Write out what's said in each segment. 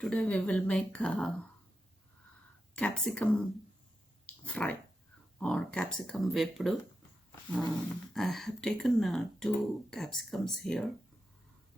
Today we will make capsicum fry or capsicum vepudu. I have taken two capsicums here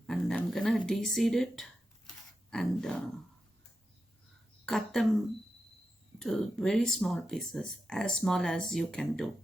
and I'm gonna de-seed it and cut them to very small pieces, as small as you can do.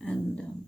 And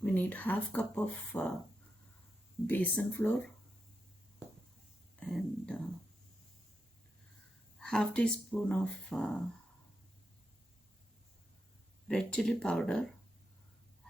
we need half cup of besan flour and half teaspoon of red chilli powder,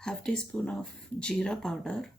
half teaspoon of jeera powder,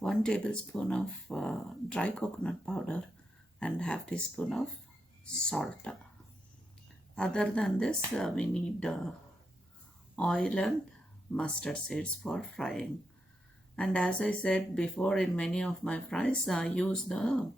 1 tablespoon of dry coconut powder, and half teaspoon of salt. Other than this, we need oil and mustard seeds for frying. And as I said before, in many of my fries, use the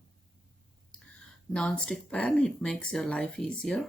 non-stick pan. It makes your life easier.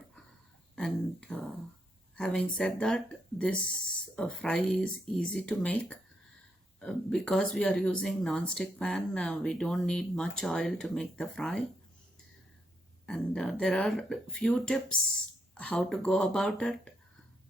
And having said that, this fry is easy to make. Because we are using non-stick pan, we don't need much oil to make the fry. And there are few tips how to go about it.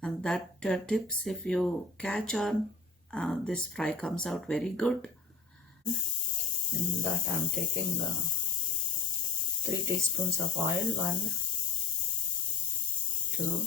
And that tips, if you catch on, this fry comes out very good. In that I'm taking 3 teaspoons of oil, 1, 2,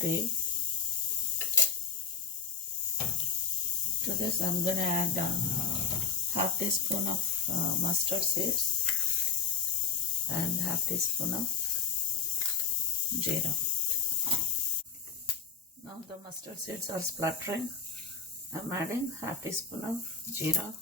3. To this I'm going to add half teaspoon of mustard seeds and half teaspoon of jeera. Now the mustard seeds are spluttering. I'm adding half teaspoon of jeera.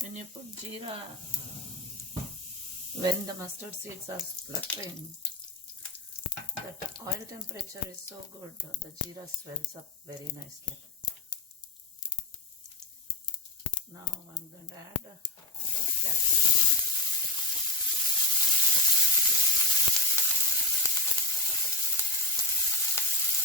When you put jeera, when the mustard seeds are spluttering, that oil temperature is so good, the jeera swells up very nicely. Now I'm going to add the capsicum.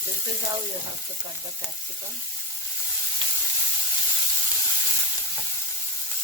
This is how you have to cut the capsicum.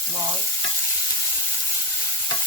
Small.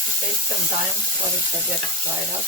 It takes some time for it to get fried up.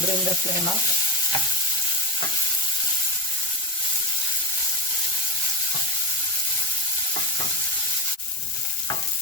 Bring the flame up.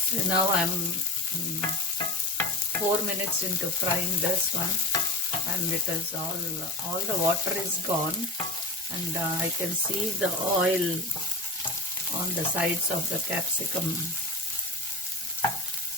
So now I'm 4 minutes into frying this one, and it is all the water is gone, and I can see the oil on the sides of the capsicum.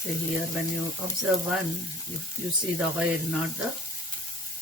See here, when you observe one, you see the oil, not the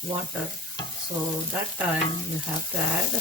water. So that time you have to add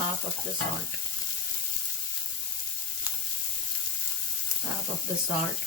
half of the salt. Half of the salt.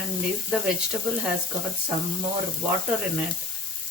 And if the vegetable has got some more water in it,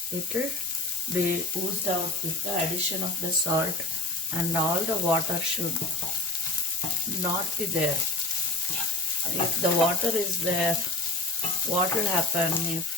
it will be oozed out with the addition of the salt, and all the water should not be there. If the water is there, what will happen if,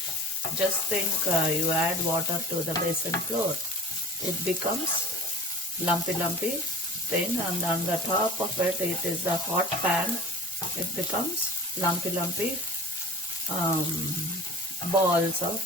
just think, you add water to the besan flour, it becomes lumpy thing, and on the top of it, it is a hot pan, it becomes lumpy balls of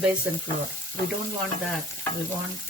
besan flour. We don't want that. We want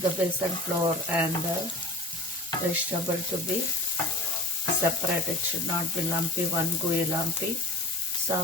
the besan flour and the vegetable to be separate. It should not be lumpy, one gooey lumpy. So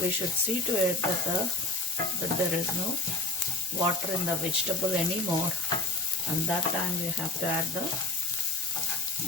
we should see to it that there is no water in the vegetable anymore. And that time we have to add the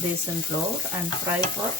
besan flour and fry for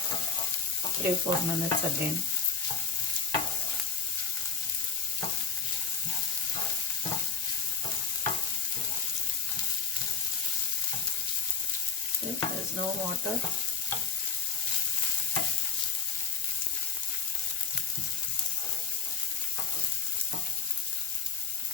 3-4 minutes again. See, there's no water.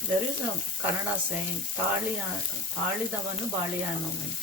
There is a Kannada saying, Talidavanu Baliyanu means.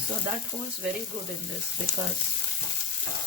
So that holds very good in this, because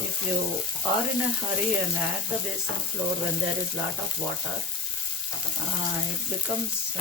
If you are in a hurry and add the besan flour when there is lot of water, it becomes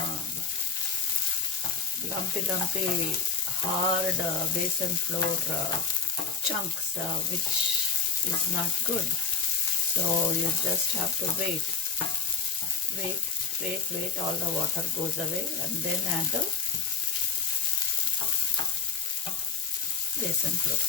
lumpy, hard besan flour chunks, which is not good. So you just have to wait, all the water goes away, and then add the besan flour.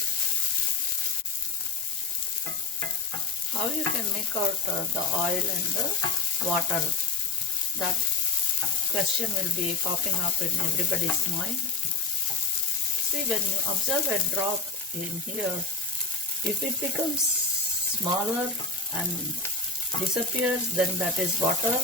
How you can make out the oil and the water? That question will be popping up in everybody's mind. See, when you observe a drop in here, if it becomes smaller and disappears, then that is water,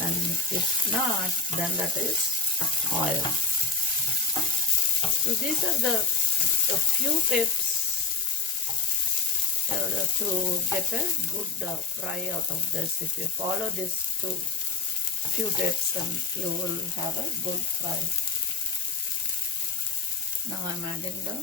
and if not, then that is oil. So these are the few tips to get a good fry out of this. If you follow these few tips, then you will have a good fry. Now I am adding the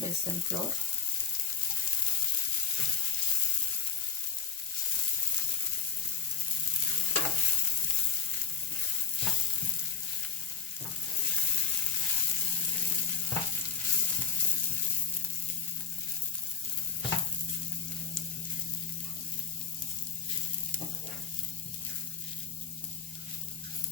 besan flour.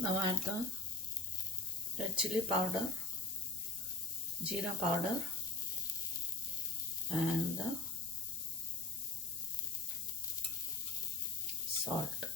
Now add the red chilli powder, jeera powder, and the salt.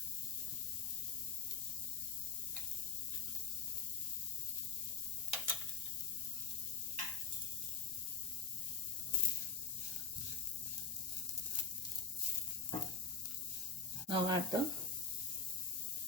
Now add the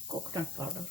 coconut powder.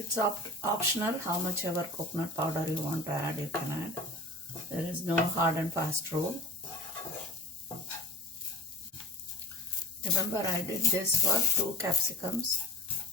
It's optional how much ever coconut powder you want to add, you can add. There is no hard and fast rule. Remember, I did this for 2 capsicums.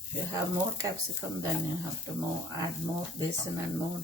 If you have more capsicum, then you have to add more besan and more.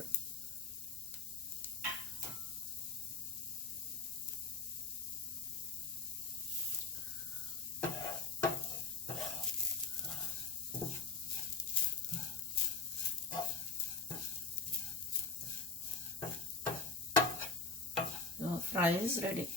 Fry is ready.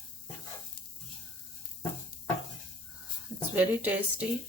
It's very tasty,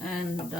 and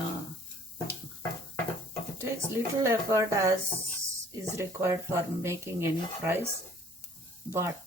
it takes little effort as is required for making any fries, but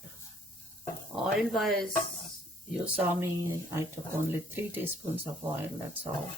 oil wise, you saw me, I took only 3 teaspoons of oil, that's all,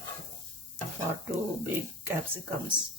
for 2 big capsicums.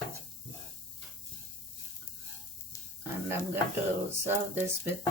And I'm going to serve this with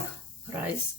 rice.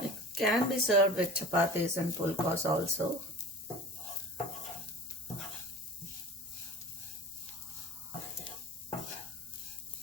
It can be served with chapatis and pulkas also.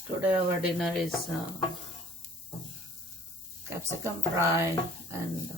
Today our dinner is capsicum fry and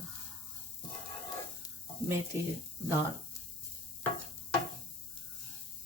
methi dal.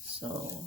So,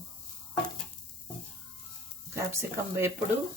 capsicum vepudu,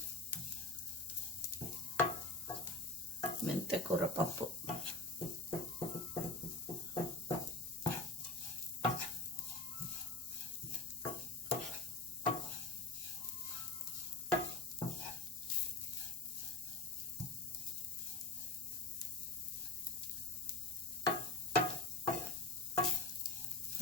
mente kura pappu.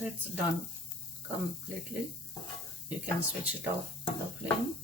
It's done completely. You can switch it off the flame.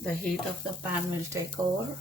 The heat of the pan will take over.